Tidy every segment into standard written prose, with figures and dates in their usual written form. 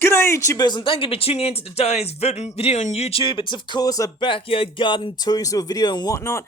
G'day YouTubers, and thank you for tuning in to today's video on YouTube. It's of course a backyard garden touring sort of video and whatnot.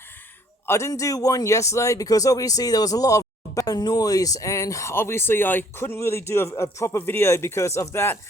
I didn't do one yesterday because obviously there was a lot of background noise, and obviously I couldn't really do a proper video because of that.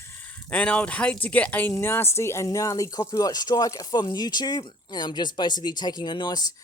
And I would hate to get a nasty and gnarly copyright strike from YouTube. And I'm just basically taking a nice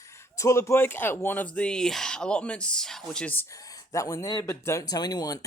toilet break at one of the allotments, which is that one there, but don't tell anyone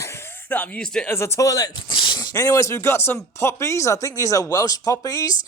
that I've used it as a toilet. Anyways, we've got some poppies. I think these are Welsh poppies.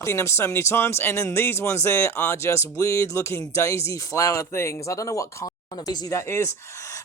I've seen them so many times, and then these ones there are just weird looking daisy flower things. I don't know what kind of daisy that is,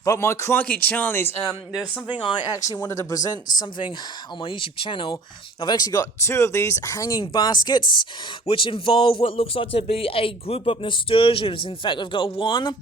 but my crikey Charlies, there's something I actually wanted to present something on my YouTube channel. I've actually got two of these hanging baskets, which involve what looks like to be a group of nasturtiums. In fact, we've got one.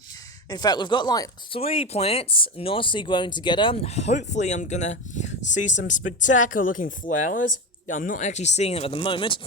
In fact, we've got like 3 plants nicely growing together. Hopefully, I'm gonna see some spectacular looking flowers. I'm not actually seeing them at the moment.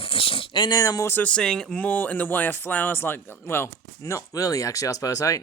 And then I'm also seeing more in the way of flowers, like, well, not really actually, I suppose, eh?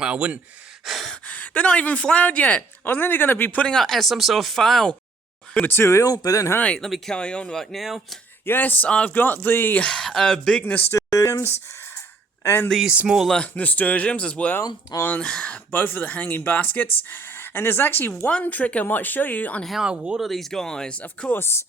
Well, I wouldn't. They're not even flowered yet. I was nearly going to be putting up as some sort of foul material, but then, hey, let me carry on right now. Yes, I've got the big nasturtiums and the smaller nasturtiums as well on both of the hanging baskets. And there's actually one trick I might show you on how I water these guys. Of course,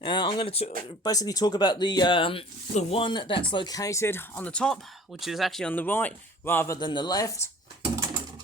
I'm going to basically talk about the one that's located on the top, which is actually on the right rather than the left.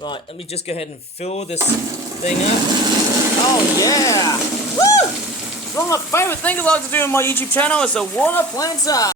Right, let me just go ahead and fill this thing up. Oh yeah! Woo! One of my favourite things I like to do on my YouTube channel is to water plants up.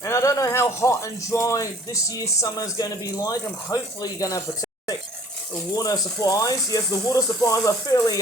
And I don't know how hot and dry this year's summer is going to be like. I'm hopefully going to protect the water supplies. Yes, the water supplies are fairly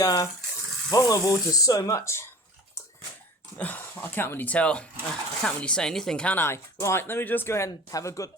vulnerable to so much. I can't really tell. I can't really say anything, can I? Right, let me just go ahead and have a good...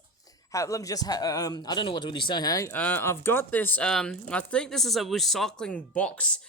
I don't know what to really say, hey? I've got this, I think this is a recycling box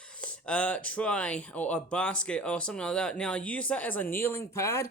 tray or a basket or something like that. Now, I use that as a kneeling pad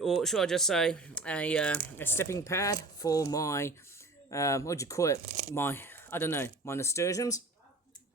or should I just say a stepping pad for my, what do you call it? I don't know, my nasturtiums.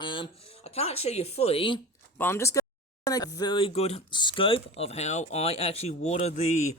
I can't show you fully, but I'm just going to get a very good scope of how I actually water the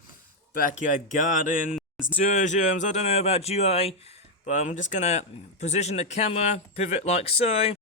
backyard garden nasturtiums. I don't know about you, but I'm just going to position the camera, pivot like so,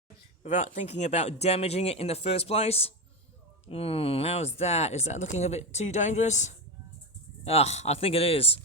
without thinking about damaging it in the first place. How's that? Is that looking a bit too dangerous? I think it is.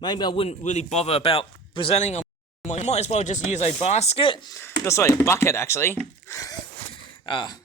Maybe I wouldn't really bother about presenting on I might as well just use a basket. No, sorry, a bucket, actually.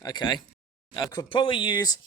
Okay. I could probably use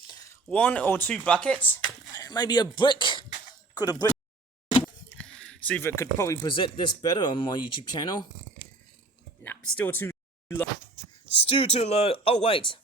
1 or 2 buckets. Maybe a brick. Could a brick... See if it could probably present this better on my YouTube channel. Nah, still too low. Still too low. Oh, wait.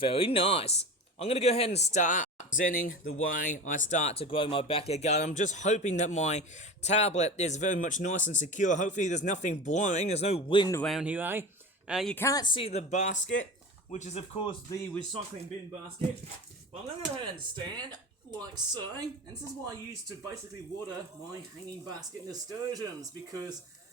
Very nice. I'm going to go ahead and start presenting the way I start to grow my backyard garden. I'm just hoping that my tablet is very much nice and secure. Hopefully there's nothing blowing. There's no wind around here, You can't see the basket, which is of course the recycling bin basket. But I'm going to go ahead and stand like so. And this is what I use to basically water my hanging basket nasturtiums. Because,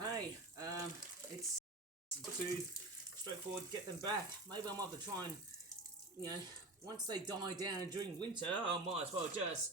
hey, it's too straightforward to get them back. Maybe I might have to try and, once they die down during winter, I might as well just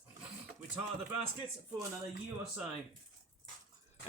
retire the baskets for another year or so.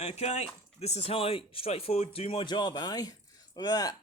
Okay, this is how I straightforward do my job, eh? Look at that.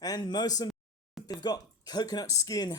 And most of them have got coconut skin.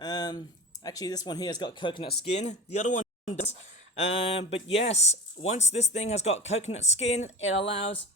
Actually, this one here has got coconut skin. The other one does. But yes, once this thing has got coconut skin, it allows,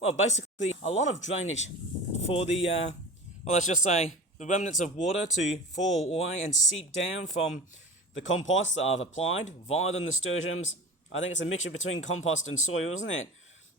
well, basically a lot of drainage for the, well, let's just say, the remnants of water to fall away and seep down from the compost that I've applied via the nasturtiums. I think it's a mixture between compost and soil, isn't it?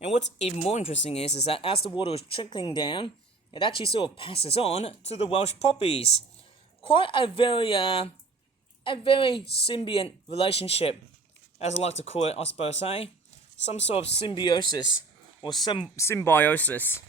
And what's even more interesting is that as the water is trickling down, it actually sort of passes on to the Welsh poppies. Quite a very symbiont relationship, as I like to call it, I suppose, Some sort of symbiosis, or symbiosis.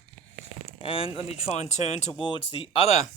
And let me try and turn towards the other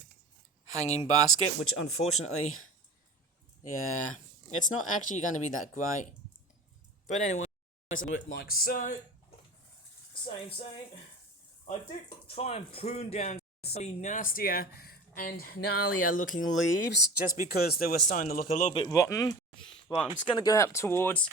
hanging basket, which unfortunately, yeah, it's not actually going to be that great. But anyway, it's a bit like so. Same. I did try and prune down some nastier and gnarlier looking leaves just because they were starting to look a little bit rotten. Right, I'm just going to go up towards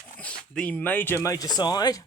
the major side.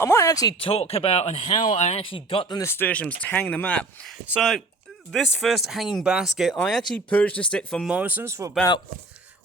I might actually talk about on how I actually got the nasturtiums to hang them up. So, this first hanging basket, I actually purchased it from Morrison's for about...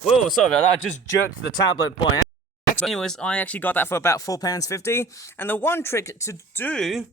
Whoa, sorry about that, I just jerked the tablet by accident. But anyways, I actually got that for about £4.50. And the one trick to do,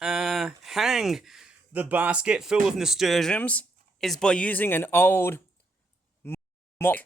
hang the basket filled with nasturtiums, is by using an old mop.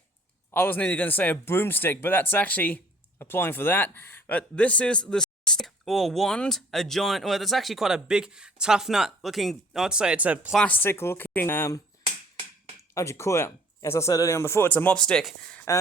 I was nearly going to say a broomstick, but that's actually applying for that. But this is the stick or wand, a giant, well, it's actually quite a big, tough nut looking, I'd say it's a plastic looking, how'd you call it? As I said earlier on before, it's a mop stick.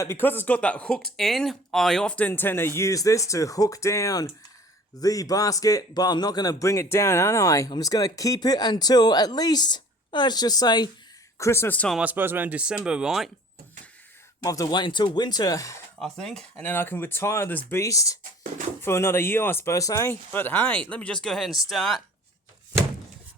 Because it's got that hooked in, I often tend to use this to hook down the basket, but I'm not going to bring it down, am I? I'm just going to keep it until at least, let's just say, Christmas time, I suppose around December, right? I'll have to wait until winter, I think, and then I can retire this beast for another year, I suppose, eh? But hey, let me just go ahead and start.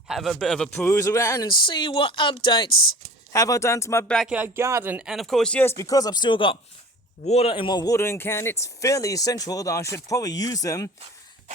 Have a bit of a peruse around and see what updates have I done to my backyard garden. And of course, yes, because I've still got water in my watering can, it's fairly essential that I should probably use them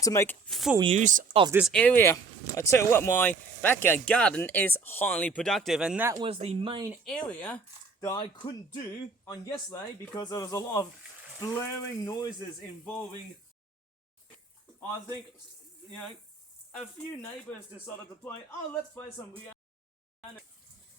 to make full use of this area. I tell you what, my backyard garden is highly productive, and that was the main area that I couldn't do on yesterday because there was a lot of blaring noises involving, I think, you know, a few neighbors decided to play, oh, let's play some Rihanna.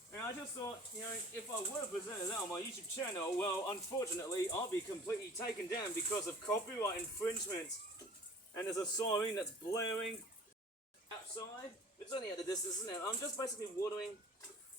And I just thought, you know, if I were presented that on my YouTube channel, well, unfortunately, I'll be completely taken down because of copyright infringement. And there's a siren that's blaring outside. It's only at a distance, isn't it? I'm just basically watering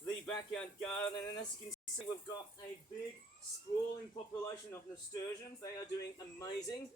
the backyard garden, and as you can see, we've got a big, sprawling population of nasturtiums. They are doing amazing.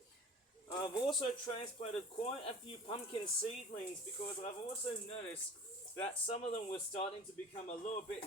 I've also transplanted quite a few pumpkin seedlings because I've also noticed that some of them were starting to become a little bit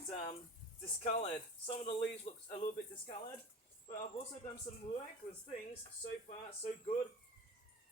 discolored. Some of the leaves look a little bit discolored, but I've also done some miraculous things. So far, so good.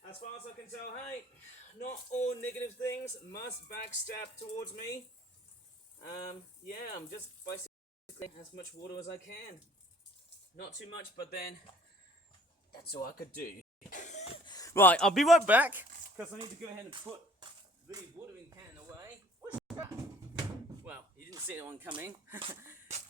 As far as I can tell, hey, not all negative things must backstab towards me. Yeah, I'm just basically as much water as I can. Not too much, but then that's all I could do. Right, I'll be right back because I need to go ahead and put the watering can away. Well, you didn't see anyone coming.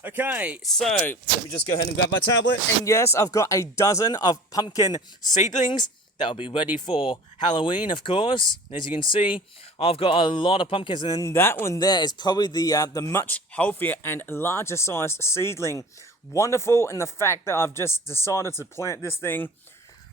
Okay, so let me just go ahead and grab my tablet. And yes, I've got a dozen of pumpkin seedlings that will be ready for Halloween, of course. As you can see, I've got a lot of pumpkins, and then that one there is probably the much healthier and larger sized seedling. Wonderful in the fact that I've just decided to plant this thing.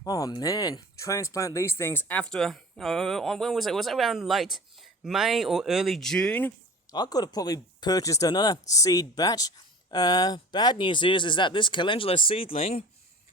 Oh man, transplant these things after, when was it? Was it around late May or early June? I could have probably purchased another seed batch. Bad news is that this calendula seedling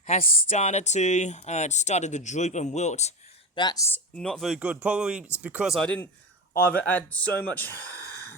has started to droop and wilt. That's not very good. Probably it's because I didn't either add so much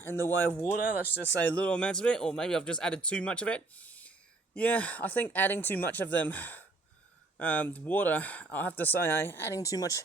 in the way of water, let's just say little amounts of it, or maybe I've just added too much of it. Yeah, I think adding too much of them, water, I have to say, adding too much,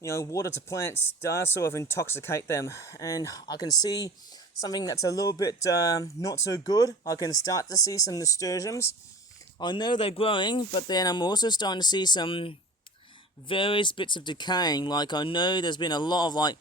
water to plants does sort of intoxicate them. And I can see something that's a little bit not so good. I can start to see some nasturtiums. I know they're growing, but then I'm also starting to see some various bits of decaying. Like, I know there's been a lot of, like,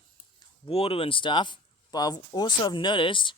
water and stuff, but I've also noticed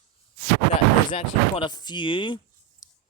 that there's actually quite a few.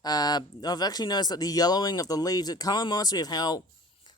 I've actually noticed that the yellowing of the leaves, it kind of reminds me of how,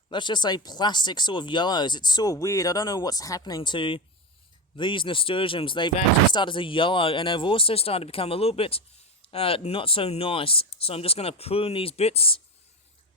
let's just say, plastic sort of yellows. It's sort of weird. I don't know what's happening to these nasturtiums. They've actually started to yellow, and they've also started to become a little bit not so nice. So I'm just going to prune these bits.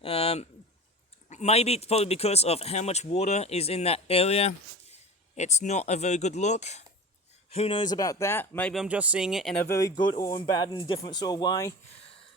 Maybe it's probably because of how much water is in that area. It's not a very good look. Who knows about that? Maybe I'm just seeing it in a very good or in bad and different sort of way.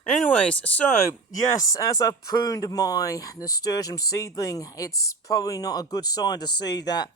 Anyways, so, yes, as I've pruned my nasturtium seedling, it's probably not a good sign to see that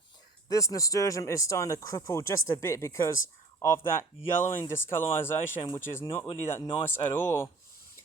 this nasturtium is starting to cripple just a bit because of that yellowing discolorization, which is not really that nice at all.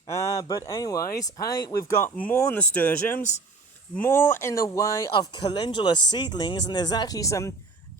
But anyways, hey, we've got more nasturtiums, more in the way of calendula seedlings, and there's actually some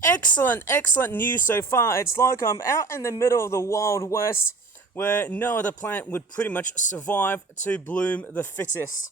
excellent news so far. It's like I'm out in the middle of the Wild West where no other plant would pretty much survive to bloom the fittest.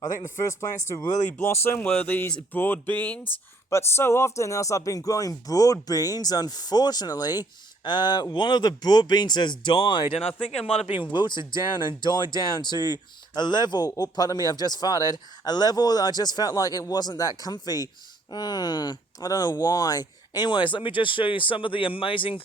I think the first plants to really blossom were these broad beans, but so often as I've been growing broad beans, unfortunately, one of the broad beans has died, and I think it might have been wilted down and died down to a level, oh pardon me, I've just farted, a level that I just felt like it wasn't that comfy. I don't know why. Anyways, let me just show you some of the amazing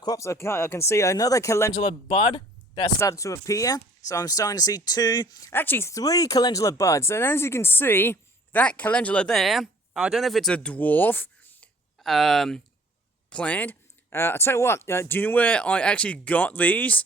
crops. Okay, I can see another calendula bud that started to appear. So I'm starting to see three calendula buds. And as you can see, that calendula there, I don't know if it's a dwarf plant. I'll tell you what, do you know where I actually got these?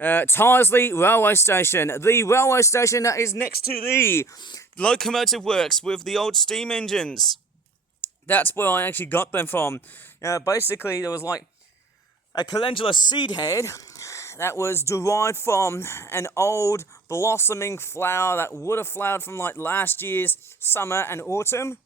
Tyseley Railway Station. The railway station that is next to the locomotive works with the old steam engines. That's where I actually got them from. Basically, there was like a calendula seed head that was derived from an old blossoming flower that would have flowered from like last year's summer and autumn.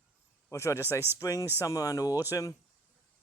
Or should I just say spring, summer and autumn.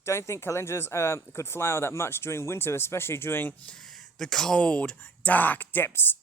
Don't think calendulas could flower that much during winter, especially during the cold, dark depths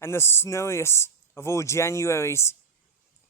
and the snowiest of all Januaries.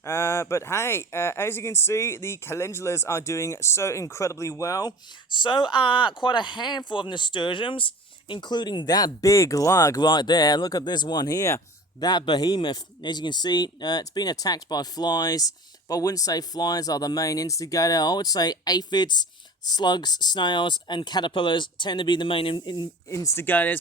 But hey, as you can see, the calendulas are doing so incredibly well. So are quite a handful of nasturtiums, including that big lug right there. Look at this one here, that behemoth. As you can see, it's been attacked by flies, but I wouldn't say flies are the main instigator. I would say aphids, slugs, snails, and caterpillars tend to be the main instigators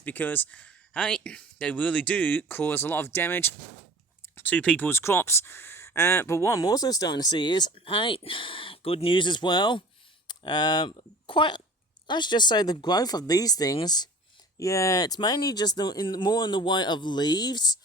because, hey, they really do cause a lot of damage to people's crops. But what I'm also starting to see is, hey, good news as well. Let's just say the growth of these things, yeah, it's mainly just more in the way of leaves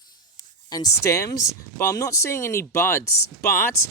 and stems, but I'm not seeing any buds. But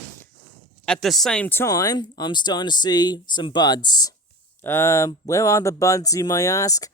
at the same time, I'm starting to see some buds. Where are the buds, you may ask?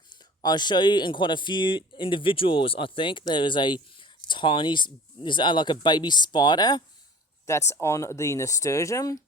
I'll show you in quite a few individuals. I think there is a like a baby spider that's on the nasturtium.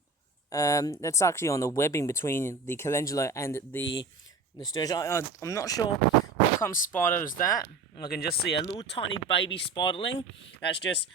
That's actually on the webbing between the calendula and the nasturtium. I'm not sure what kind of spider is that. I can just see a little tiny baby spiderling that's just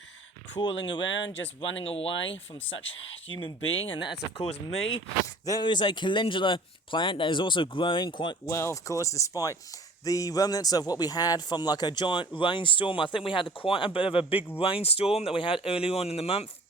crawling around, just running away from such human being, and that's of course me. There is a calendula plant that is also growing quite well, of course, despite the remnants of what we had from like a giant rainstorm. I think we had quite a bit of a big rainstorm that we had earlier on in the month.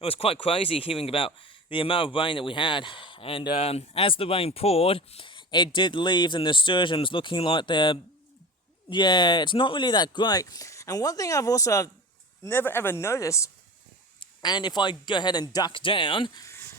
It was quite crazy hearing about the amount of rain that we had, and as the rain poured, it did leave the nasturtiums looking like it's not really that great. And one thing I've also never ever noticed, and if I go ahead and duck down,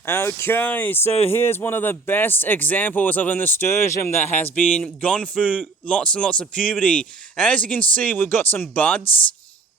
okay, so here's one of the best examples of a nasturtium that has been gone through lots and lots of puberty. As you can see, we've got some buds,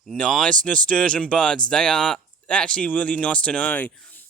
nice nasturtium buds. They are actually really nice to know.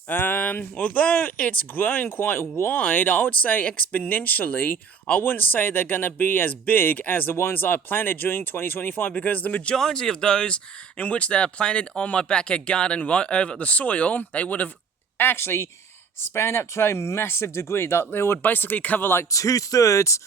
Although it's growing quite wide, I would say exponentially, I wouldn't say they're going to be as big as the ones I planted during 2025, because the majority of those in which they are planted on my backyard garden right over the soil, they would have actually spanned up to a massive degree. They would basically cover like 2/3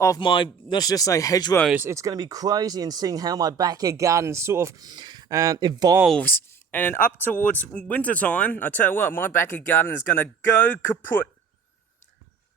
of my, let's just say, hedgerows. It's going to be crazy in seeing how my backyard garden sort of evolves. And up towards winter time, I tell you what, my backyard garden is going to go kaput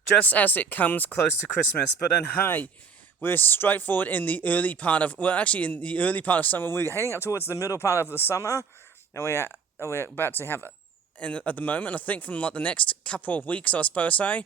just as it comes close to Christmas. But then, hey, we're straightforward in the early part of, in the early part of summer. We're heading up towards the middle part of the summer, and we're about to have, at the moment, I think from like the next couple of weeks, I suppose say.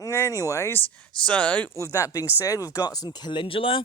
Anyways, so with that being said, we've got some calendula,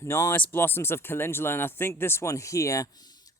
nice blossoms of calendula, and I think this one here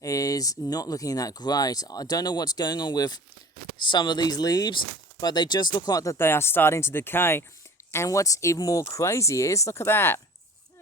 is not looking that great. I don't know what's going on with some of these leaves, but they just look like that they are starting to decay. And what's even more crazy is, look at that.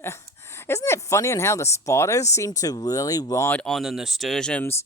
Isn't it funny on how the spiders seem to really ride on the nasturtiums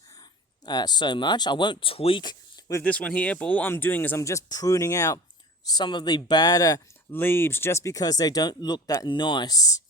so much? I won't tweak with this one here, but all I'm doing is I'm just pruning out some of the badder leaves just because they don't look that nice.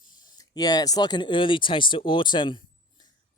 Yeah, it's like an early taste of autumn.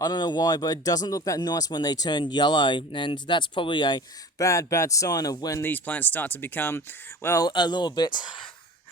I don't know why, but it doesn't look that nice when they turn yellow, and that's probably a bad sign of when these plants start to become, well, a little bit,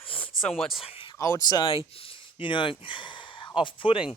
somewhat, I would say, you know, off-putting.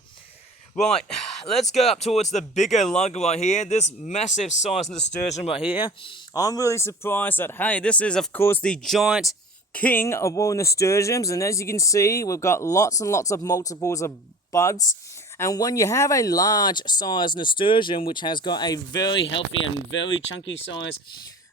Right, let's go up towards the bigger lug right here, this massive size nasturtium right here. I'm really surprised that, hey, this is, of course, the giant king of all nasturtiums, and as you can see, we've got lots and lots of multiples of buds. And when you have a large size nasturtium, which has got a very healthy and very chunky size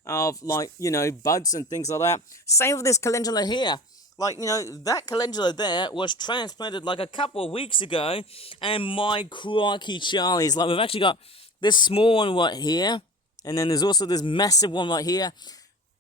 of, like, you know, buds and things like that, same with this calendula here. Like, you know, that calendula there was transplanted like a couple of weeks ago, and my crikey Charlies, like, we've actually got this small one right here, and then there's also this massive one right here.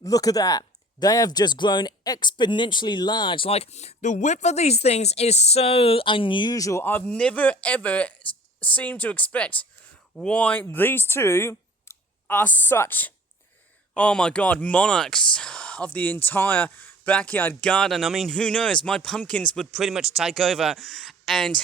Look at that. They have just grown exponentially large. Like, the width of these things is so unusual. I've never, ever seemed to expect why these two are such, oh my god, monarchs of the entire backyard garden. I mean, who knows? My pumpkins would pretty much take over and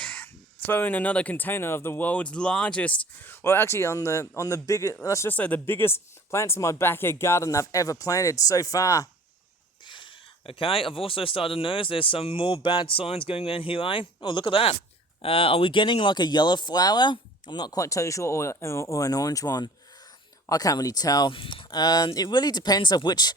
throw in another container of the world's largest, well, actually on the biggest, let's just say the biggest plants in my backyard garden I've ever planted so far. Okay, I've also started to notice there's some more bad signs going on here, eh? Oh, look at that. Are we getting like a yellow flower? I'm not quite totally sure, or an orange one. I can't really tell. It really depends on which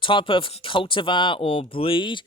type of cultivar or breed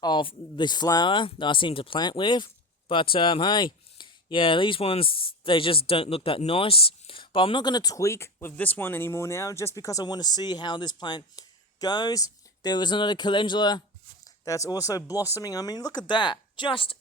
of the flower that I seem to plant with. But, hey, yeah, these ones, they just don't look that nice. But I'm not going to tweak with this one anymore now, just because I want to see how this plant goes. There was another calendula that's also blossoming. I mean, look at that. Just,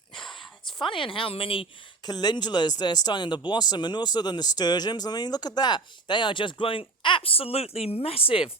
it's funny on how many calendulas they're starting to blossom, and also the nasturtiums. I mean, look at that. They are just growing absolutely massive.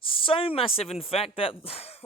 So massive, in fact, that,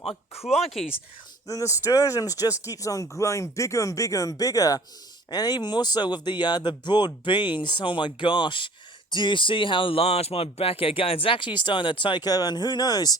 like, crikeys, the nasturtiums just keeps on growing bigger and bigger and bigger. And even more so with the broad beans. Oh my gosh. Do you see how large my backyard garden is actually starting to take over? And who knows,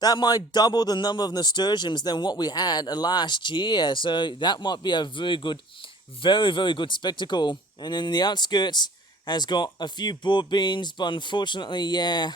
that might double the number of nasturtiums than what we had last year. So that might be a very good, very good spectacle. And in the outskirts has got a few broad beans, but unfortunately, yeah,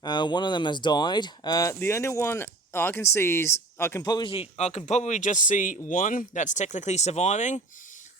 one of them has died. The only one I can see is, I can probably just see one that's technically surviving,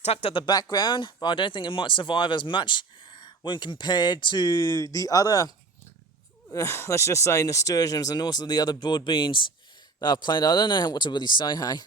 tucked at the background, but I don't think it might survive as much when compared to the other, let's just say, nasturtiums and also the other broad beans that I've planted. I don't know what to really say, hey,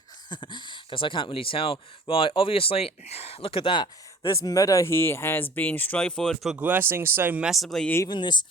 because I can't really tell. Right, obviously, look at that. This meadow here has been straightforward, progressing so massively. Even this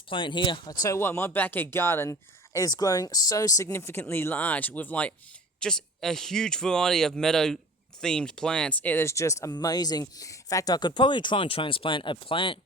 plant here, I tell you what, my backyard garden is growing so significantly large with, like, just a huge variety of meadow themed plants. It is just amazing. In fact, I could probably try and transplant a plant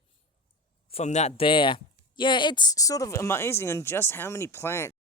from that there. Yeah, it's sort of amazing on just how many plants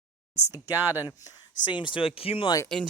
the garden seems to accumulate in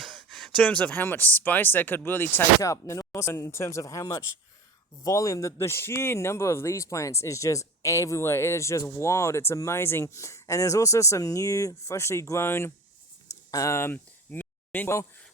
terms of how much space they could really take up, and also in terms of how much volume. The sheer number of these plants is just everywhere. It is just wild. It's amazing. And there's also some new, freshly grown mint,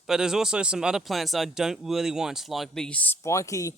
but there's also some other plants that I don't really want, like the spiky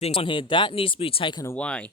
thing on here. That needs to be taken away.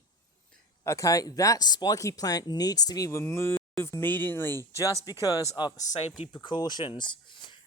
Okay, that spiky plant needs to be removed immediately, just because of safety precautions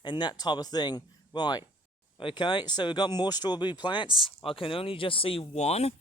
and that type of thing. Right, okay, so we've got more strawberry plants. I can only just see one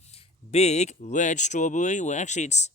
big red strawberry. Well, actually, it's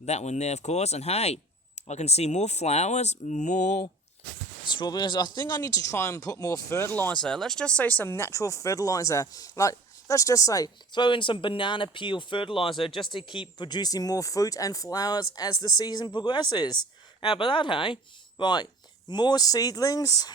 that one there, of course. And hey, I can see more flowers, more strawberries. I think I need to try and put more fertilizer. Let's just say some natural fertilizer. Like, let's just say, throw in some banana peel fertilizer just to keep producing more fruit and flowers as the season progresses. How about that, hey? Right, more seedlings.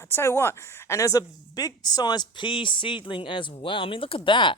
I tell you what, and there's a big size pea seedling as well. I mean, look at that.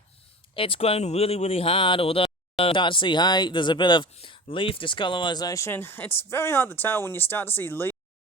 It's grown really hard, although you start to see, hey, there's a bit of leaf discolorization. It's very hard to tell when you start to see leaves.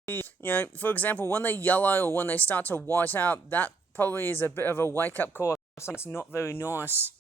You know, for example, when they're yellow or when they start to white out, that probably is a bit of a wake-up call. It's not very nice.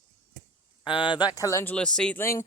That calendula seedling,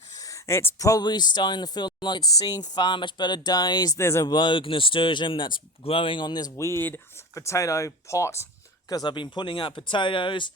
it's probably starting to feel like it's seen far much better days. There's a rogue nasturtium that's growing on this weird potato pot, because I've been putting out potatoes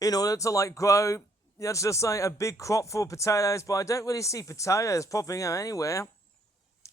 in order to, like, grow let's just say, a big crop for potatoes, but I don't really see potatoes popping out anywhere.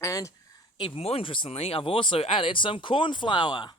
And even more interestingly, I've also added some corn flour.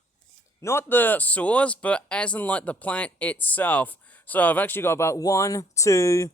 Not the source, but as in like the plant itself. So I've actually got about 1, 2,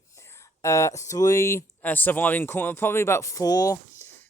3 surviving corn, probably about 4.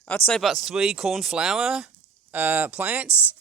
I'd say about 3 corn flour plants.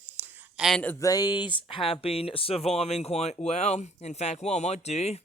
And these have been surviving quite well. In fact, what I might do,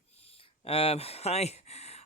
I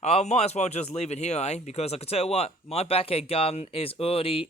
might as well just leave it here, because I can tell you what, my backyard garden is already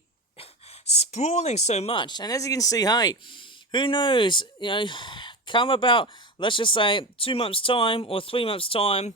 sprawling so much. And as you can see, hey, who knows, come about, let's just say, 2 months' time or 3 months' time,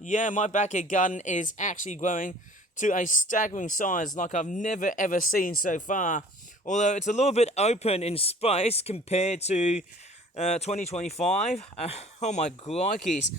yeah, my backyard garden is actually growing to a staggering size like I've never ever seen so far. Although it's a little bit open in space compared to 2025. Oh my crikeys.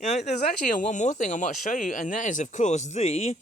There's actually one more thing I might show you, and that is, of course, the...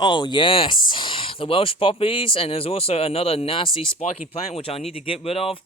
Oh, yes. The Welsh poppies, and there's also another nasty spiky plant which I need to get rid of.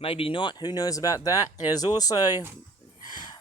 Maybe not. Who knows about that? There's also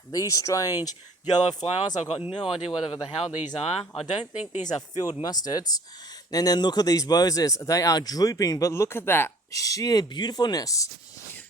these strange yellow flowers. I've got no idea whatever the hell these are. I don't think these are field mustards. And then look at these roses. They are drooping, but look at that sheer beautifulness.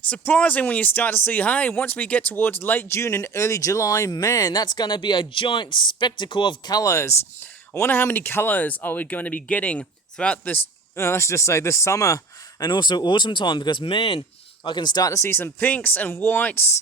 Surprising when you start to see, hey, once we get towards late June and early July, man, that's going to be a giant spectacle of colours. I wonder how many colours are we going to be getting throughout this, let's just say, this summer and also autumn time, because, man, I can start to see some pinks and whites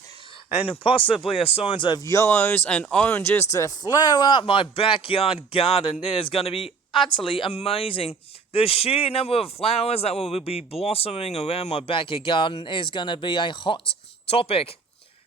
and possibly signs of yellows and oranges to flare up my backyard garden. It is going to be utterly amazing. The sheer number of flowers that will be blossoming around my backyard garden is going to be a hot topic.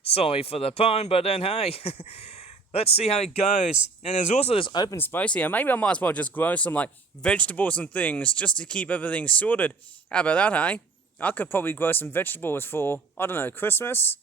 Sorry for the pun, but then hey, let's see how it goes. And there's also this open space here. Maybe I might as well just grow some like vegetables and things just to keep everything sorted. How about that, hey? I could probably grow some vegetables for, I don't know, Christmas.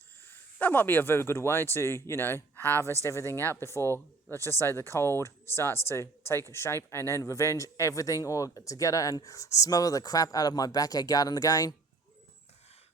That might be a very good way to, harvest everything out before, let's just say, the cold starts to take shape, and then revenge everything all together and smother the crap out of my backyard garden again.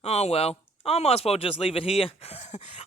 Oh well, I might as well just leave it here.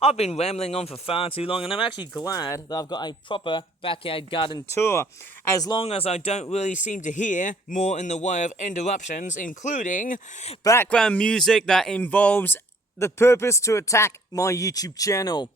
I've been rambling on for far too long, and I'm actually glad that I've got a proper backyard garden tour, as long as I don't really seem to hear more in the way of interruptions, including background music that involves the purpose to attack my YouTube channel.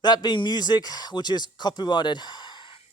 That being music which is copyrighted.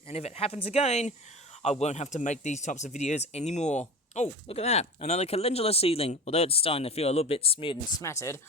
And if it happens again, I won't have to make these types of videos anymore. Oh, look at that. Another calendula seedling. Although it's starting to feel a little bit smeared and smattered,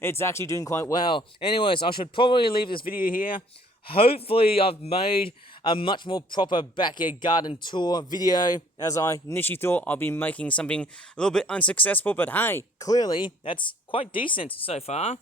it's actually doing quite well. Anyways, I should probably leave this video here. Hopefully I've made a much more proper backyard garden tour video. As I initially thought, I'll be making something a little bit unsuccessful, but hey, clearly that's quite decent so far.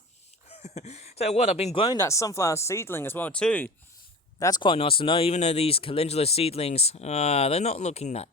Tell you what, I've been growing that sunflower seedling as well too. That's quite nice to know, even though these calendula seedlings, they're not looking that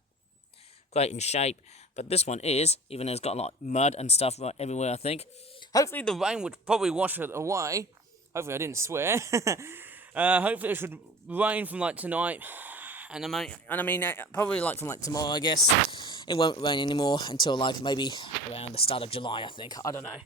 great in shape. But this one is, even though it's got like mud and stuff right everywhere, I think. Hopefully the rain would probably wash it away. Hopefully I didn't swear. Hopefully it should rain from like tonight. And I mean, probably like from like tomorrow, I guess. It won't rain anymore until like maybe around the start of July, I think. I don't know.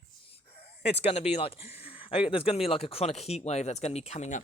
It's going to be like, there's going to be like a chronic heat wave that's going to be coming up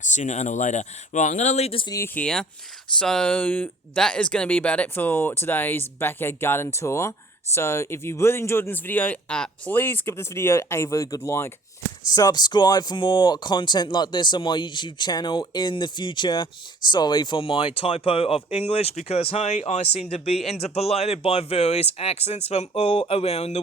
sooner or later. Right, I'm going to leave this video here. So that is going to be about it for today's backyard garden tour. So if you really enjoyed this video, please give this video a very good like. Subscribe for more content like this on my YouTube channel in the future. Sorry for my typo of English, because hey, I seem to be interpolated by various accents from all around the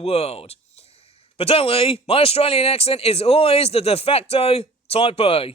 world. But don't worry, my Australian accent is always the de facto typo.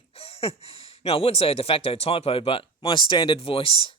No, I wouldn't say a de facto typo, but my standard voice.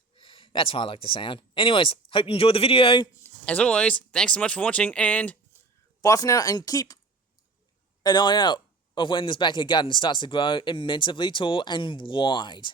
That's how I like to sound. Anyways, hope you enjoyed the video. As always, thanks so much for watching, and bye for now, and keep an eye out of when this backyard garden starts to grow immensely tall and wide.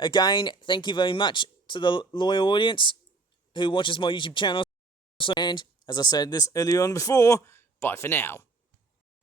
Again, thank you very much to the loyal audience who watches my YouTube channel. And as I said this earlier on before, bye for now.